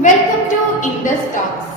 Welcome to Indus talks.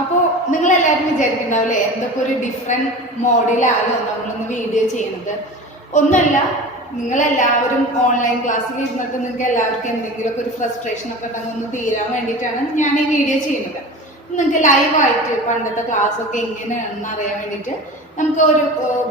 അപ്പോൾ നിങ്ങളെല്ലാവരും വിചാരിക്കുന്നുണ്ടാവില്ലേ എന്തൊക്കെ ഒരു ഡിഫറെൻറ്റ് മോഡിലാണോ നമ്മളൊന്ന് വീഡിയോ ചെയ്യുന്നത്. ഒന്നല്ല, നിങ്ങളെല്ലാവരും ഓൺലൈൻ ക്ലാസ്സിൽ ഇരുന്നിട്ട് നിങ്ങൾക്ക് എല്ലാവർക്കും എന്തെങ്കിലുമൊക്കെ ഒരു ഫ്രസ്ട്രേഷൻ ഒക്കെ ഉണ്ടെങ്കിൽ ഒന്ന് തീരാൻ വേണ്ടിയിട്ടാണ് ഞാൻ ഈ വീഡിയോ ചെയ്യുന്നത്. നിങ്ങൾക്ക് ലൈവായിട്ട് പണ്ടത്തെ ക്ലാസ്സൊക്കെ എങ്ങനെയാണെന്ന് അറിയാൻ വേണ്ടിയിട്ട് നമുക്ക് ഒരു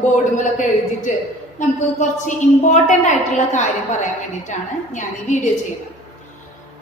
ബോർഡുമേലൊക്കെ എഴുതിയിട്ട് നമുക്ക് കുറച്ച് ഇമ്പോർട്ടൻ്റ് ആയിട്ടുള്ള കാര്യം പറയാൻ വേണ്ടിയിട്ടാണ് ഞാൻ ഈ വീഡിയോ ചെയ്യുന്നത്.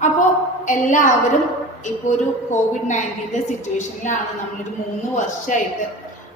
അപ്പോൾ എല്ലാവരും ഇപ്പോൾ ഒരു COVID-19 സിറ്റുവേഷനിലാണ്. നമ്മളൊരു 3 വർഷമായിട്ട്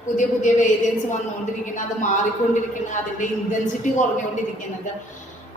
പുതിയ പുതിയ വേരിയൻസ് വന്നുകൊണ്ടിരിക്കുന്നത്, അത് മാറിക്കൊണ്ടിരിക്കുന്നത്, അതിൻ്റെ ഇൻറ്റൻസിറ്റി കുറഞ്ഞുകൊണ്ടിരിക്കുന്നത്.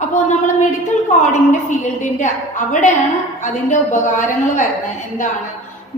അപ്പോൾ നമ്മൾ മെഡിക്കൽ കോഡിങ്ങിൻ്റെ ഫീൽഡിൻ്റെ അവിടെയാണ് അതിൻ്റെ ഉപകാരങ്ങൾ വരുന്നത്. എന്താണ്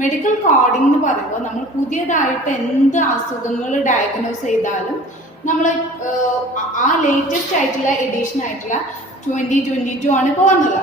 മെഡിക്കൽ കോഡിംഗ് എന്ന് പറയുമ്പോൾ, നമ്മൾ പുതിയതായിട്ട് എന്ത് അസുഖങ്ങൾ ഡയഗ്നോസ് ചെയ്താലും നമ്മൾ ആ ലേറ്റസ്റ്റ് ആയിട്ടുള്ള എഡിഷൻ ആയിട്ടുള്ള 2022 ആണ് ഇപ്പോൾ വന്നത്.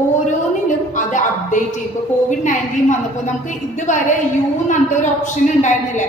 ഓരോന്നിലും അത് അപ്ഡേറ്റ് ചെയ്യും. ഇപ്പോൾ COVID-19 വന്നപ്പോൾ നമുക്ക് ഇതുവരെ യു എന്ന് പറഞ്ഞിട്ടൊരു ഓപ്ഷൻ ഉണ്ടായിരുന്നില്ല.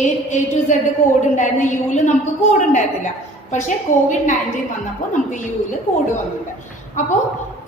A to Z കോഡ് ഉണ്ടായിരുന്ന യുവിൽ നമുക്ക് കോഡ് ഉണ്ടായിരുന്നില്ല. പക്ഷേ COVID-19 വന്നപ്പോൾ നമുക്ക് യുവിൽ കോഡ് വന്നിട്ടുണ്ട്. അപ്പോൾ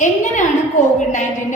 എങ്ങനെയാണ് COVID-19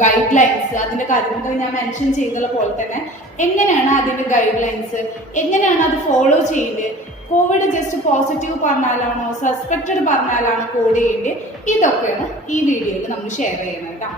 ഗൈഡ് ലൈൻസ്, അതിൻ്റെ കാര്യങ്ങൾ ഞാൻ മെൻഷൻ ചെയ്തുള്ള പോലെ തന്നെ എങ്ങനെയാണ് അതിൻ്റെ ഗൈഡ് ലൈൻസ്, എങ്ങനെയാണ് അത് ഫോളോ ചെയ്യേണ്ടത്, കോവിഡ് ജസ്റ്റ് പോസിറ്റീവ് പറഞ്ഞാലാണോ സസ്പെക്റ്റഡ് പറഞ്ഞാലാണോ കോഡ് ചെയ്യേണ്ടത്, ഇതൊക്കെയാണ് ഈ വീഡിയോയിൽ നമ്മൾ ഷെയർ ചെയ്യുന്നത് കേട്ടോ.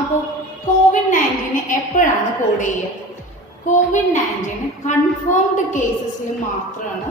അപ്പോൾ COVID-19 എപ്പോഴാണ് കോഡ് ചെയ്യുക? COVID-19 കൺഫേംഡ് കേസസിൽ മാത്രമാണ്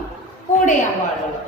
കോഡ് ചെയ്യാൻ പാടുള്ളൂ.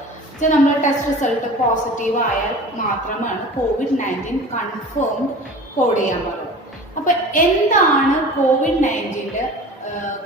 നമ്മൾ ടെസ്റ്റ് റിസൾട്ട് പോസിറ്റീവ് ആയാൽ മാത്രമാണ് COVID-19 കൺഫേംഡ് കോഡ് ചെയ്യാൻ പാടുള്ളൂ. അപ്പോൾ എന്താണ് COVID-19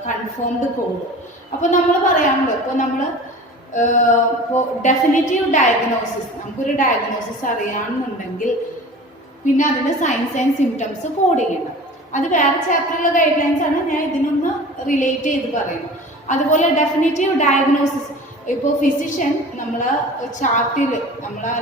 കൺഫേംഡ് കോഡ്? അപ്പോൾ നമ്മൾ പറയാമല്ലോ, ഇപ്പോൾ നമ്മൾ ഇപ്പോൾ ഡെഫിനിറ്റീവ് ഡയഗ്നോസിസ്, നമുക്കൊരു ഡയഗ്നോസിസ് അറിയാമെന്നുണ്ടെങ്കിൽ പിന്നെ അതിൻ്റെ സൈൻസ് ആൻഡ് സിംറ്റംസ് കോഡ് ചെയ്യണം. അത് വേറെ ചാപ്റ്ററിലുള്ള ഗൈഡ് ലൈൻസ് ആണ്, ഞാൻ ഇതിനൊന്ന് റിലേറ്റ് ചെയ്ത് പറയുന്നത്. അതുപോലെ ഡെഫിനിറ്റീവ് ഡയഗ്നോസിസ്, ഇപ്പോൾ ഫിസിഷ്യൻ നമ്മളെ ചാർട്ടിൽ നമ്മളെ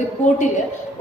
റിപ്പോർട്ടിൽ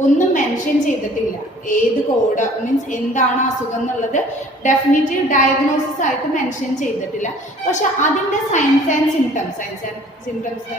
ഒന്നും മെൻഷൻ ചെയ്തിട്ടില്ല ഏത് കോഡ് മീൻസ് എന്താണ് അസുഖം എന്നുള്ളത് ഡെഫിനിറ്റീവ് ഡയഗ്നോസിസ് ആയിട്ട് മെൻഷൻ ചെയ്തിട്ടില്ല. പക്ഷെ അതിൻ്റെ സൈൻസ് ആൻഡ് സിംറ്റംസ് എന്ന്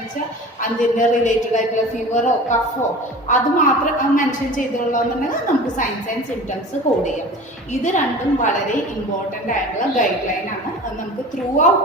വെച്ചാൽ അതിൻ്റെ റിലേറ്റഡ് ആയിട്ടുള്ള ഫീവറോ കഫോ അത് മാത്രം മെൻഷൻ ചെയ്തുള്ളതെന്നുണ്ടെങ്കിൽ നമുക്ക് സൈൻസ് ആൻഡ് സിംറ്റംസ് കോഡ് ചെയ്യാം. ഇത് രണ്ടും വളരെ ഇമ്പോർട്ടൻ്റ് ആയിട്ടുള്ള ഗൈഡ് ലൈനാണ്. അത് നമുക്ക് ത്രൂ ഔട്ട്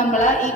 നമ്മളെ ഈ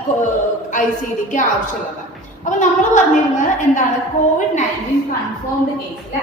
ICDക്ക് ആവശ്യമുള്ളതാണ്. അപ്പോൾ നമ്മൾ പറഞ്ഞിരുന്നത് എന്താണ് COVID-19 കൺഫേംഡ് കേസിൽ.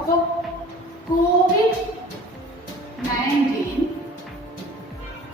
അപ്പോൾ COVID-19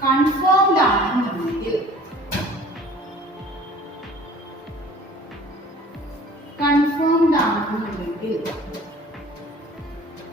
കൺഫേംഡ് ആണെന്നുണ്ടെങ്കിൽ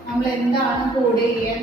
നമ്മൾ എന്താണ് കോഡ് ചെയ്യാൻ?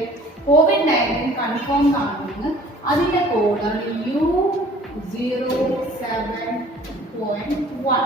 COVID-19 കൺഫേംഡ് ആണെന്ന് അതിൻ്റെ കോഡാണ് U07.1.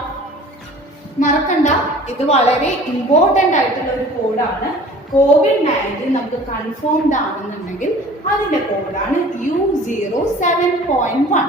മറക്കണ്ട, ഇത് വളരെ ഇമ്പോർട്ടൻ്റ് ആയിട്ടുള്ള ഒരു കോഡാണ്. COVID-19 നമുക്ക് കൺഫേംഡ് ആണെന്നുണ്ടെങ്കിൽ അതിൻ്റെ കോഡാണ് U07.1.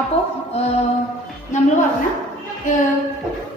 അപ്പോൾ നമ്മൾ പറഞ്ഞ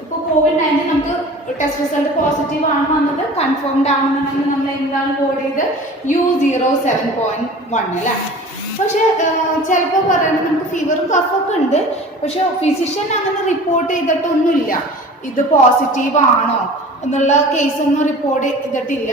ഇപ്പോൾ COVID-19 നമുക്ക് ടെസ്റ്റ് റിസൾട്ട് പോസിറ്റീവ് ആണ് വന്നത്, കൺഫേംഡ് ആണെന്നുണ്ടെങ്കിൽ നമ്മൾ എന്താണ് കോഡ് ചെയ്ത് U07.1 അല്ലേ. പക്ഷെ ചിലപ്പോൾ പറയുന്നത് നമുക്ക് ഫീവറും കഫൊക്കെ ഉണ്ട്, പക്ഷെ ഫിസിഷ്യൻ അങ്ങനെ റിപ്പോർട്ട് ചെയ്തിട്ടൊന്നുമില്ല ഇത് പോസിറ്റീവ് ആണോ എന്നുള്ള കേസൊന്നും റിപ്പോർട്ട് ചെയ്തിട്ടില്ല.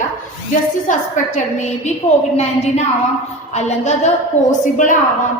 Just suspected, may be COVID-19 ആവാം, അല്ലെങ്കിൽ അത് പോസിബിൾ ആവാം,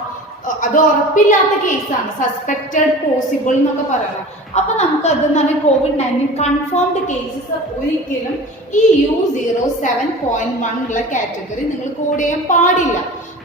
അത് ഉറപ്പില്ലാത്ത കേസാണ്, സസ്പെക്റ്റഡ് പോസിബിൾ എന്നൊക്കെ പറയണം. അപ്പോൾ നമുക്ക് അതെന്ന് പറഞ്ഞാൽ COVID-19 കൺഫേംഡ് കേസസ് ഒരിക്കലും ഈ U07.1 ഉള്ള കാറ്റഗറി നിങ്ങൾ കോഡ് ചെയ്യാൻ പാടില്ല.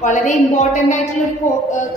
വളരെ ഇമ്പോർട്ടൻ്റ് ആയിട്ടുള്ളൊരു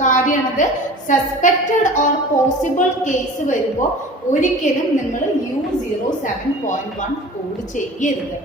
കാര്യമാണത്. സസ്പെക്റ്റഡ് ഓർ പോസിബിൾ കേസ് വരുമ്പോൾ ഒരിക്കലും നിങ്ങൾ U07.1 കോഡ് ചെയ്യരുത്.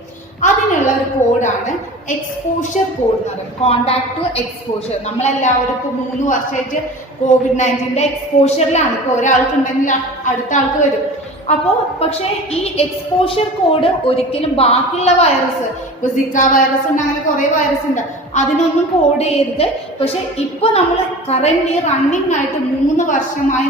അതിനുള്ള ഒരു കോഡാണ് എക്സ്പോഷർ കോഡ് എന്ന് പറയുന്നത്. Contact to exposure. നമ്മളെല്ലാവരും ഇപ്പോൾ 3 വർഷമായിട്ട് COVID-19 എക്സ്പോഷറിലാണ്. ഇപ്പോൾ ഒരാൾക്കുണ്ടെങ്കിൽ അടുത്ത ആൾക്ക് വരും. അപ്പോൾ പക്ഷേ ഈ എക്സ്പോഷർ കോഡ് ഒരിക്കലും ബാക്കിയുള്ള വൈറസ്, ഇപ്പോൾ സിക്ക വൈറസ് ഉണ്ട്, അങ്ങനെ കുറേ വൈറസ് ഉണ്ട്, അതിനൊന്നും കോഡ് ചെയ്യരുത്. പക്ഷെ ഇപ്പോൾ നമ്മൾ കറൻ്റ് റണ്ണിങ് ആയിട്ട് 3 വർഷമായി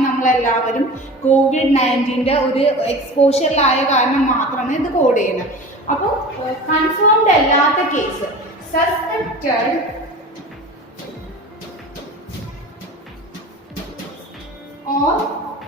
നമ്മളെല്ലാവരും COVID-19 ഒരു എക്സ്പോഷറിലായ കാരണം മാത്രമേ ഇത് കോഡ് ചെയ്യണം. അപ്പോൾ കൺഫേംഡ് അല്ലാത്ത case, suspected or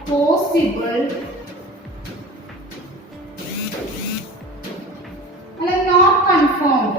possible and not confirmed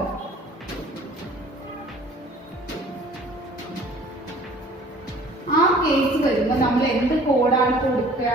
കൊടുക്കുക?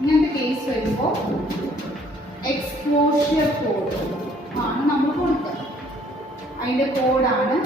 ഇങ്ങനത്തെ കേസ് വരുമ്പോൾ എക്സ്പോഷ്യർ കോഡ് ആണ് നമ്മൾ കൊടുക്കുക. അതിൻ്റെ കോഡാണ്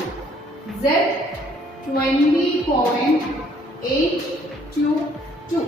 Z20.822.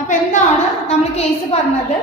അപ്പം എന്താണ് നമ്മൾ കേസ് പറഞ്ഞത്?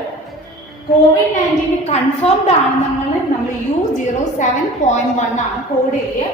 COVID-19 കൺഫേംഡ് ആണെന്നുണ്ടെങ്കിൽ നമ്മൾ U07.1 ആണ് കോഡ് ചെയ്യുക.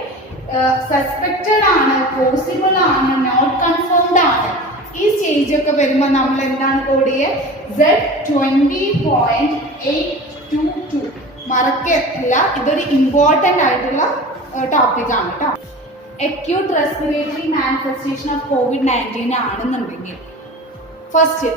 സസ്പെക്റ്റഡ് ആണ്, പോസിബിൾ ആണ്, നോട്ട് കൺഫേംഡ് ആണ്, ഈ സ്റ്റേജ് ഒക്കെ വരുമ്പോൾ നമ്മൾ എന്താണ് കോഡ് ചെയ്യുക? Z20.822. മറക്കില്ല, ഇതൊരു ഇമ്പോർട്ടൻ്റ് ആയിട്ടുള്ള ടോപ്പിക് ആണ് കേട്ടോ. Acute respiratory manifestation of COVID-19 ആണെന്നുണ്ടെങ്കിൽ ഫസ്റ്റ്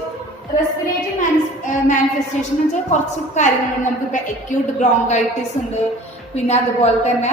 റെസ്പിറേറ്ററി മാനിഫെസ്റ്റേഷൻ എന്ന് വെച്ചാൽ കുറച്ച് കാര്യങ്ങളുണ്ട്. നമുക്കിപ്പോൾ അക്യൂട്ട് ബ്രോങ്കൈറ്റിസ് ഉണ്ട്, പിന്നെ അതുപോലെ തന്നെ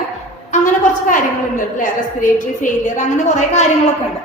അങ്ങനെ കുറച്ച് കാര്യങ്ങളുണ്ട് അല്ലേ, റെസ്പിറേറ്ററി ഫെയിലിയർ, അങ്ങനെ കുറേ കാര്യങ്ങളൊക്കെ ഉണ്ട്.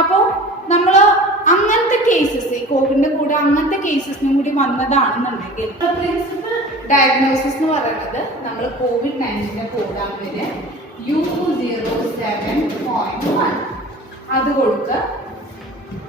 അപ്പോൾ നമ്മൾ അങ്ങനത്തെ കേസസ്, ഈ കോവിഡിൻ്റെ കൂടെ അങ്ങനത്തെ കേസസിനും കൂടി വന്നതാണെന്നുണ്ടെങ്കിൽ പ്രിൻസിപ്പൽ ഡയഗ്നോസിസ് എന്ന് പറയുന്നത് നമ്മൾ COVID-19 കോഡാണ് വരെ U07.1 അത് കൊടുക്കുക.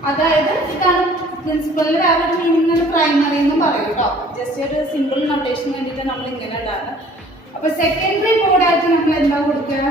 അതായത് ഇതാണ് പ്രിൻസിപ്പലിന് വേറെ ഒരു മീനിങ് പ്രൈമറി എന്നും പറയും കേട്ടോ. ജസ്റ്റ് ഒരു സിമ്പിൾ നൊട്ടേഷന് വേണ്ടിയിട്ട് നമ്മൾ ഇങ്ങനെ ഉണ്ടാകുന്നത്. അപ്പൊ സെക്കൻഡറി കോഡായിട്ട് നമ്മൾ എന്താ കൊടുക്കുക?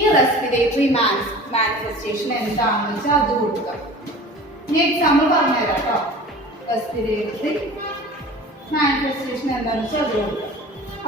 ഈ റെസ്പിറേറ്ററി മാനിഫെസ്റ്റേഷൻ എന്താണെന്ന് വെച്ചാൽ അത് കൊടുക്കുക. ഞാൻ എക്സാമ്പിൾ പറഞ്ഞുതരാം കേട്ടോ. റെസ്പിറേറ്ററി മാനിഫെസ്റ്റേഷൻ എന്താണെന്ന് വെച്ചാൽ അത് കൊടുക്കുക.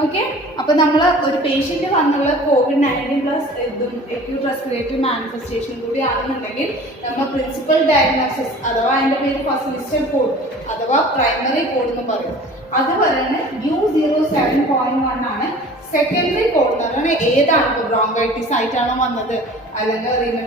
ഓക്കെ, അപ്പൊ നമ്മൾ ഒരു പേഷ്യന്റ് വന്നുള്ള COVID-19 പ്ലസ് ഇതും അക്യൂട്ട് റെസ്പിറേറ്ററി മാനിഫെസ്റ്റേഷൻ കൂടി ആണെന്നുണ്ടെങ്കിൽ നമ്മൾ പ്രിൻസിപ്പൽ ഡയഗ്നോസിസ് അഥവാ അതിന്റെ പേര് ഫസ്റ്റ് ലിസ്റ്റഡ് കോഡ് അഥവാ പ്രൈമറി കോഡ് എന്ന് പറയും. അത് പറയുന്നത് U07.1 ആണ്. സെക്കൻഡറി കോഡ് എന്ന് പറഞ്ഞാൽ ഏതാണ്, ഇപ്പോൾ ബ്രോങ്കൈറ്റിസ് ആയിട്ടാണോ വന്നത് അല്ലെങ്കിൽ റീനൽ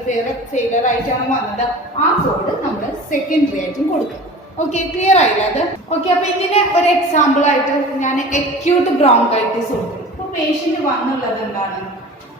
ഫെയിലിയർ ആയിട്ടാണോ വന്നത്, ആ കോഡ് നമ്മൾ സെക്കൻഡറി ആയിട്ടും കൊടുക്കും. ഓക്കെ, ക്ലിയർ ആയില്ല അത്? ഓക്കെ, അപ്പൊ ഇതിന് ഒരു എക്സാമ്പിൾ ആയിട്ട് ഞാൻ അക്യൂട്ട് ബ്രോങ്കൈറ്റിസ് കൊടുക്കും. ഇപ്പൊ പേഷ്യന്റ് വന്നുള്ളത് എന്താണ്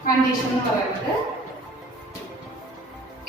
കണ്ടീഷൻ എന്ന് പറയുന്നത്?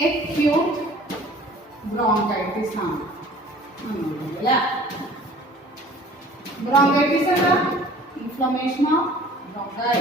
അക്യൂട്ട് ബ്രോങ്കൈറ്റിസ് ആണ്. ബ്രോങ്കൈറ്റിസ് എന്താ? Inflammation of bronchi.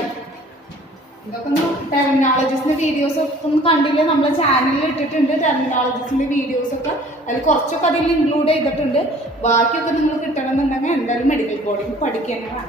ഇതൊക്കെ ഒന്ന് ടെർമിനോളജിസ്റ്റിന്റെ വീഡിയോസ് ഒക്കെ ഒന്നും കണ്ടില്ല, നമ്മളെ ചാനലിൽ ഇട്ടിട്ടുണ്ട് ടെർമിനോളജിസ്റ്റിന്റെ വീഡിയോസ് ഒക്കെ. അതിൽ കുറച്ചൊക്കെ അതിൽ ഇൻക്ലൂഡ് ചെയ്തിട്ടുണ്ട്. ബാക്കിയൊക്കെ നിങ്ങൾ കിട്ടണമെന്നുണ്ടെങ്കിൽ എന്തായാലും മെഡിക്കൽ കോഡിൽ പഠിക്കുക വേണം.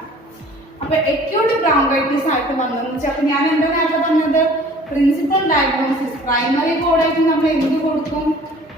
അപ്പൊ അക്യൂട്ട് ബ്രോങ്കൈറ്റിസ് ആയിട്ട് വന്നതെന്ന് വെച്ചാൽ അപ്പൊ ഞാൻ എന്താ നേരത്തെ പറഞ്ഞത്? പ്രിൻസിപ്പൽ ഡയഗ്നോസിസ് പ്രൈമറി കോഡായിട്ട് നമ്മൾ എന്ത് കൊടുക്കും?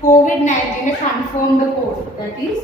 COVID-19 confirmed code, that is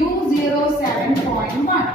U07.1.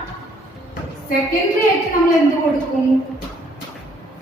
Secondary ആയിട്ട് നമ്മൾ എന്ത് കൊടുക്കും?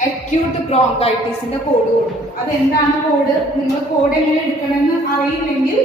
അക്യൂട്ട് ബ്രോങ്കൈറ്റിസിന്റെ കോഡ് കൊടുക്കും. അതെന്താണ് കോഡ്? നിങ്ങൾ കോഡ് എങ്ങനെ എടുക്കണമെന്ന് അറിയില്ലെങ്കിൽ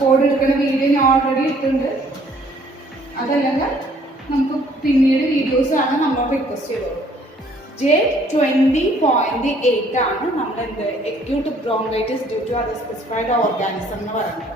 കോഡ് എടുക്കുന്ന വീഡിയോ ഞാൻ ഓൾറെഡി ഇട്ടിട്ടുണ്ട്. അതല്ലെങ്കിൽ നമുക്ക് പിന്നീട് വീഡിയോസ് ആണ് നമ്മൾ റിക്വസ്റ്റ് ചെയ്തോളൂ. J20.8 ആണ് നമ്മൾ എന്ത് acute bronchitis due to other specified organism എന്ന് പറയുന്നത്.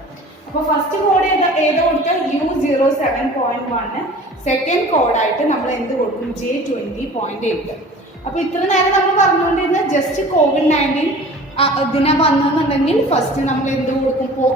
അപ്പോൾ ഫസ്റ്റ് കോഡ് ഏതാ കൊടുക്കുക? U07.1. സെക്കൻഡ് കോഡായിട്ട് നമ്മൾ എന്ത് കൊടുക്കും? J20.8. അപ്പോൾ ഇത്ര നേരം നമ്മൾ പറഞ്ഞുകൊണ്ടിരുന്ന ജസ്റ്റ് COVID-19 ഇതിനെ വന്നെന്നുണ്ടെങ്കിൽ ഫസ്റ്റ് നമ്മൾ എന്ത് കൊടുക്കും?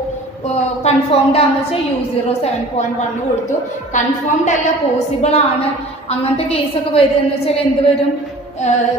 കൺഫേംഡ് ആണെന്ന് വെച്ചാൽ U07.1 കൊടുത്തു. കൺഫേംഡ് അല്ല, പോസിബിൾ ആണ്, അങ്ങനത്തെ കേസൊക്കെ വരുമെന്ന് വെച്ചാൽ എന്ത് വരും?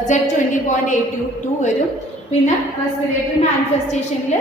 Z20.822 വരും. പിന്നെ റെസ്പിറേറ്ററി മാനിഫെസ്റ്റേഷനിൽ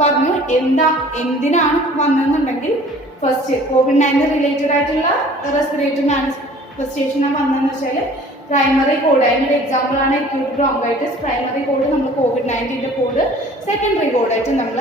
പറഞ്ഞു എന്തിനാണ് വന്നതെന്നുണ്ടെങ്കിൽ ഫസ്റ്റ് COVID-19 റിലേറ്റഡ് ആയിട്ടുള്ള റെസ്പിറേറ്ററി മാനിഫെസ്റ്റേഷനാണ് വന്നതെന്ന് വെച്ചാൽ പ്രൈമറി കോഡ്. അതിനൊരു എക്സാമ്പിൾ ആണ് അക്യൂട്ട് ബ്രോങ്കൈറ്റിസ്. പ്രൈമറി കോഡ് നമ്മൾ COVID-19 കോഡ്. സെക്കൻഡറി കോഡായിട്ട് നമ്മൾ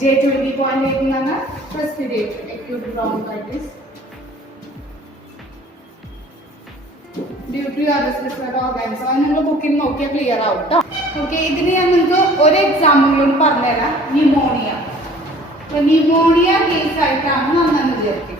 J20.8 എന്ന് പറഞ്ഞാൽ respiratory acute bronchitis due to other specified organism. അത് നിങ്ങൾ ബുക്കിൽ നോക്കിയാൽ ക്ലിയർ ആവും കേട്ടോ. ഓക്കെ, ഇതിന് ഞാൻ നിങ്ങൾക്ക് ഒരു എക്സാമ്പിളോട് പറഞ്ഞുതരാം. ന്യൂമോണിയ. അപ്പൊ ന്യൂമോണിയ കേസ് ആയിട്ടാണ് വന്നതെന്ന് വിചാരിക്കും.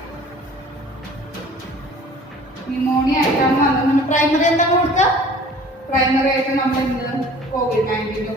ന്യൂമോണിയ ആയിട്ടാണ് വന്നത്. പ്രൈമറി എന്താ കൊടുക്കുക? പ്രൈമറി ആയിട്ട് നമ്മൾ എന്ത് COVID-19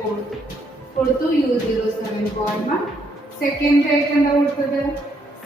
കൊടുത്തു U07.1. സെക്കൻഡറി ആയിട്ട് എന്താ കൊടുത്തത്?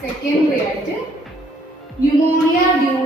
സെക്കൻഡറി ആയിട്ട് pneumonia due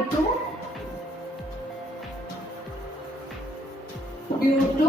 to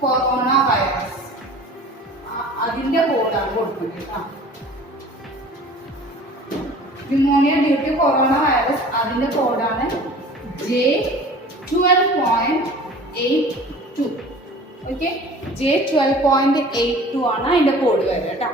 corona virus, അതിന്റെ കോഡാണ് കൊടുക്കുന്നത് കേട്ടോ. Pneumonia due to corona virus അതിന്റെ കോഡാണ് J12.82. ഓക്കെ, J12.82 ആണ് അതിന്റെ കോഡ് വരിക കേട്ടോ.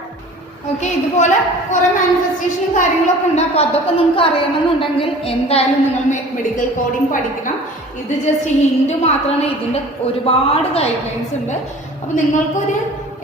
ഓക്കെ, ഇതുപോലെ കുറെ മാനിഫെസ്റ്റേഷനും കാര്യങ്ങളൊക്കെ ഉണ്ട്. അപ്പോൾ അതൊക്കെ നിങ്ങൾക്ക് അറിയണമെന്നുണ്ടെങ്കിൽ എന്തായാലും നിങ്ങൾ മെഡിക്കൽ കോഡിങ് പഠിക്കണം. ഇത് ജസ്റ്റ് ഹിന്റ് മാത്രമാണ്, ഇതിൻ്റെ ഒരുപാട് ഗൈഡ് ലൈൻസ് ഉണ്ട്. അപ്പോൾ നിങ്ങൾക്കൊരു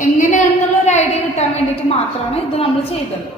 എങ്ങനെയാണെന്നുള്ള ഒരു ഐഡിയ കിട്ടാൻ വേണ്ടിയിട്ട് മാത്രമാണ് ഇത് നമ്മൾ ചെയ്തത്.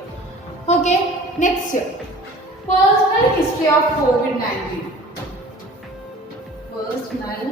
Okay, next personal history of COVID-19. Personal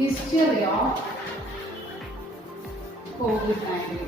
history of COVID-19.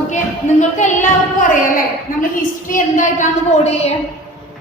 Okay, നിങ്ങൾക്ക് എല്ലാവർക്കും അറിയാം അല്ലേ, നമ്മൾ ഹിസ്റ്ററി എന്തായിട്ടാണ് കോഡ് ചെയ്യുക?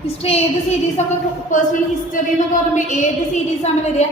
ഹിസ്റ്ററി ഏത് സീരീസ് ഒക്കെ പേഴ്സണൽ ഹിസ്റ്ററി എന്നൊക്കെ പറയുമ്പോൾ ഏത് സീരീസ് ആണ് വരിക?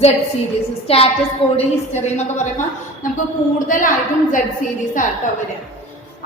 Z series. Status code history എന്നൊക്കെ പറയുമ്പോൾ നമുക്ക് കൂടുതലായിട്ടും Z സീരീസ് ആട്ടോ വരിക.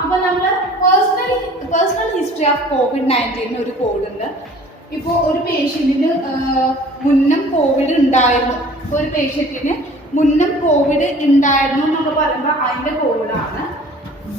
അപ്പൊ നമ്മൾ പേഴ്സണൽ ഹിസ്റ്ററി ഓഫ് COVID-19 ഒരു കോഡ് ഉണ്ട്. ഇപ്പോൾ ഒരു പേഷ്യൻറ്റിന് മുന്നം കോവിഡ് ഉണ്ടായിരുന്നു, ഒരു പേഷ്യൻറ്റിന് മുന്നം കോവിഡ് ഉണ്ടായിരുന്നു എന്നൊക്കെ പറയുമ്പോൾ അതിൻ്റെ കോഡാണ്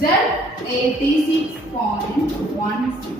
Z86.16.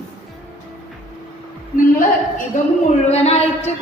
നിങ്ങൾ ഇതൊന്നും മുഴുവനായിട്ട്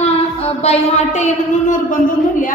ബൈ ഹാർട്ട് ചെയ്യണമെന്ന് നിർബന്ധമൊന്നുമില്ല.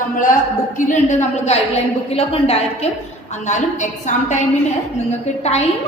നമ്മൾ ബുക്കിലുണ്ട്, നമ്മൾ ഗൈഡ് ലൈൻ ബുക്കിലൊക്കെ ഉണ്ടായിരിക്കും. എന്നാലും എക്സാം ടൈമിന് നിങ്ങൾക്ക് ടൈം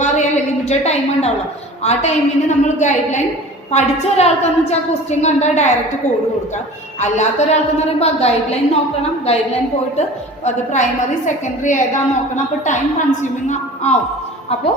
പറയാല്ലേ, ലിമിറ്റഡ് ടൈം ഉണ്ടാവുള്ളൂ. ആ ടൈമിന് നമ്മൾ ഗൈഡ് ലൈൻ പഠിച്ച ഒരാൾക്കെന്ന് വെച്ചാൽ ക്വസ്റ്റ്യൻ കണ്ടാൽ ഡയറക്റ്റ് കോഡ് കൊടുക്കാം. അല്ലാത്ത ഒരാൾക്കെന്ന് പറയുമ്പോൾ ഗൈഡ് ലൈൻ നോക്കണം, ഗൈഡ് ലൈൻ പോയിട്ട് അത് പ്രൈമറി സെക്കൻഡറി ഏതാന്ന് നോക്കണം. അപ്പോൾ ടൈം കൺസ്യൂമിങ് ആവും. അപ്പോൾ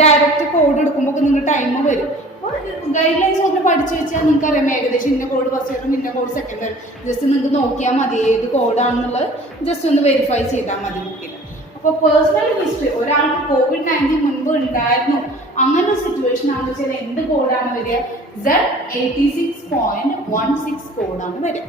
ഡയറക്റ്റ് കോഡ് എടുക്കുമ്പോൾ നിങ്ങൾക്ക് ടൈം വരും. അപ്പോൾ ഗൈഡ് ലൈൻസ് ഒന്ന് പഠിച്ചു വെച്ചാൽ നിങ്ങൾക്ക് അറിയാം ഏകദേശം ഇന്ന കോഡ് ഫസ്റ്റ് വരും, ഇന്ന കോഡ് സെക്കൻഡ് വരും. ജസ്റ്റ് നിങ്ങൾക്ക് നോക്കിയാൽ മതി ഏത് കോഡാണെന്നുള്ളത് ജസ്റ്റ് ഒന്ന് വെരിഫൈ ചെയ്താൽ മതി ബുക്കിൽ. അപ്പോൾ പേഴ്സണൽ ഹിസ്റ്ററി ഒരാൾക്ക് COVID-19 മുൻപ് ഉണ്ടായിരുന്നു അങ്ങനെ ഒരു സിറ്റുവേഷൻ ആണെന്ന് വെച്ചാൽ എന്ത് കോഡാണ് വരിക? Z86.16 കോഡാണ് വരിക.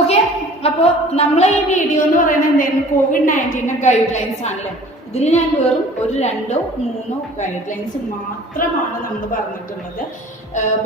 ഓക്കെ, അപ്പോൾ നമ്മളെ ഈ വീഡിയോ എന്ന് പറയുന്നത് എന്തായിരുന്നു? COVID-19 ഗൈഡ് ലൈൻസ് ആണല്ലേ. ഇതിൽ ഞാൻ വെറും ഒരു 2 or 3 ഗൈഡ് ലൈൻസ് മാത്രമാണ് നമ്മൾ പറഞ്ഞിട്ടുള്ളത്.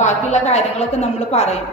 ബാക്കിയുള്ള കാര്യങ്ങളൊക്കെ നമ്മൾ പറയും.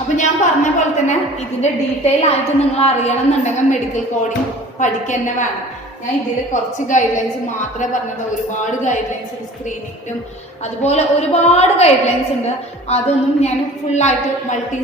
അപ്പം ഞാൻ പറഞ്ഞ പോലെ തന്നെ ഇതിൻ്റെ ഡീറ്റെയിൽ ആയിട്ട് നിങ്ങൾ അറിയണം എന്നുണ്ടെങ്കിൽ മെഡിക്കൽ കോഡിങ് പഠിക്കുക തന്നെ വേണം. ഞാൻ ഇതിൽ കുറച്ച് ഗൈഡ് ലൈൻസ് മാത്രമേ പറഞ്ഞിട്ടുള്ളൂ. ഒരുപാട് ഗൈഡ് ലൈൻസ് ഉണ്ട്, സ്ക്രീനിങ്ങിലും അതുപോലെ ഒരുപാട് ഗൈഡ് ലൈൻസ് ഉണ്ട്. അതൊന്നും ഞാൻ ഫുള്ളായിട്ട് മൾട്ടി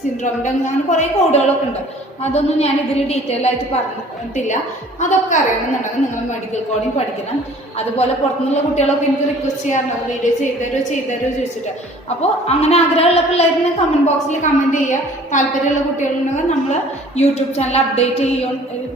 സിൻഡ്രോമിൻ്റെ അങ്ങനെ കുറേ കോഡുകളൊക്കെ ഉണ്ട്. അതൊന്നും ഞാൻ ഇതിൽ ഡീറ്റെയിൽ ആയിട്ട് പറഞ്ഞിട്ടില്ല. അതൊക്കെ അറിയണമെന്നുണ്ടെങ്കിൽ നിങ്ങൾ മെഡിക്കൽ കോഡിങ് പഠിക്കണം. അതുപോലെ പുറത്തുനിന്നുള്ള കുട്ടികളൊക്കെ എനിക്ക് റിക്വസ്റ്റ് ചെയ്യാറുണ്ട് വീഡിയോ ചെയ്തരോ ചോദിച്ചിട്ട്. അപ്പോൾ അങ്ങനെ ആഗ്രഹമുള്ള പിള്ളേരിനെ കമൻറ്റ് ബോക്സിൽ കമൻറ്റ് ചെയ്യുക. താല്പര്യമുള്ള കുട്ടികളുണ്ടെങ്കിൽ നമ്മൾ യൂട്യൂബ് ചാനൽ അപ്ഡേറ്റ്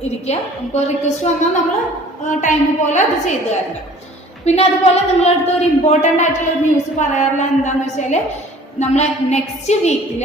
ഇരിക്കുക. നമുക്ക് റിക്വസ്റ്റ് വന്നാൽ നമ്മൾ ടൈം പോലെ അത് ചെയ്തു തരണം. പിന്നെ അതുപോലെ നിങ്ങളടുത്ത് ഒരു ഇമ്പോർട്ടൻ്റ് ആയിട്ടുള്ള ഒരു ന്യൂസ് പറയാറില്ല. എന്താണെന്ന് വെച്ചാൽ നമ്മളെ നെക്സ്റ്റ് വീക്കിൽ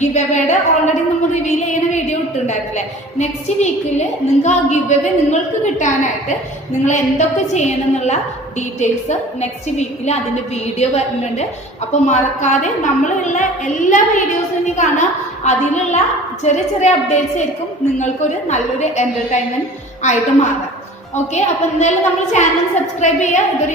ഗിവ് എവേയുടെ ഓൾറെഡി നമ്മൾ റിവീൽ ചെയ്യുന്ന വീഡിയോ ഇട്ടുണ്ടായിരുന്നില്ലേ. നെക്സ്റ്റ് വീക്കിൽ നിങ്ങൾക്ക് ആ ഗിവ് എവേ നിങ്ങൾക്ക് കിട്ടാനായിട്ട് നിങ്ങൾ എന്തൊക്കെ ചെയ്യണം എന്നുള്ള ഡീറ്റെയിൽസ് നെക്സ്റ്റ് വീക്കിൽ അതിൻ്റെ വീഡിയോ വരുന്നുണ്ട്. അപ്പോൾ മറക്കാതെ നമ്മളുള്ള എല്ലാ വീഡിയോസും ഇനി കാണുക. അതിലുള്ള ചെറിയ ചെറിയ അപ്ഡേറ്റ്സ് ആയിരിക്കും നിങ്ങൾക്കൊരു നല്ലൊരു എൻ്റർടൈൻമെൻറ്റ് ആയിട്ട് മാറാം. ഓക്കെ, അപ്പോൾ എന്തായാലും നമ്മൾ ചാനൽ സബ്സ്ക്രൈബ് ചെയ്യുക. ഇതൊരു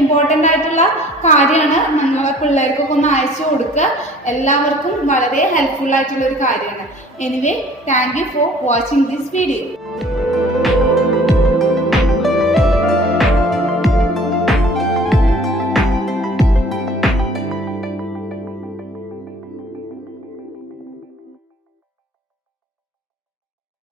ഇമ്പോർട്ടൻ്റ് ആയിട്ടുള്ള കാര്യമാണ്. നമ്മളെ പിള്ളേർക്കൊക്കെ ഒന്ന് അയച്ചു കൊടുക്കുക. എല്ലാവർക്കും വളരെ ഹെൽപ്ഫുൾ ആയിട്ടുള്ളൊരു കാര്യമാണ്. Anyway, thank you for watching this video.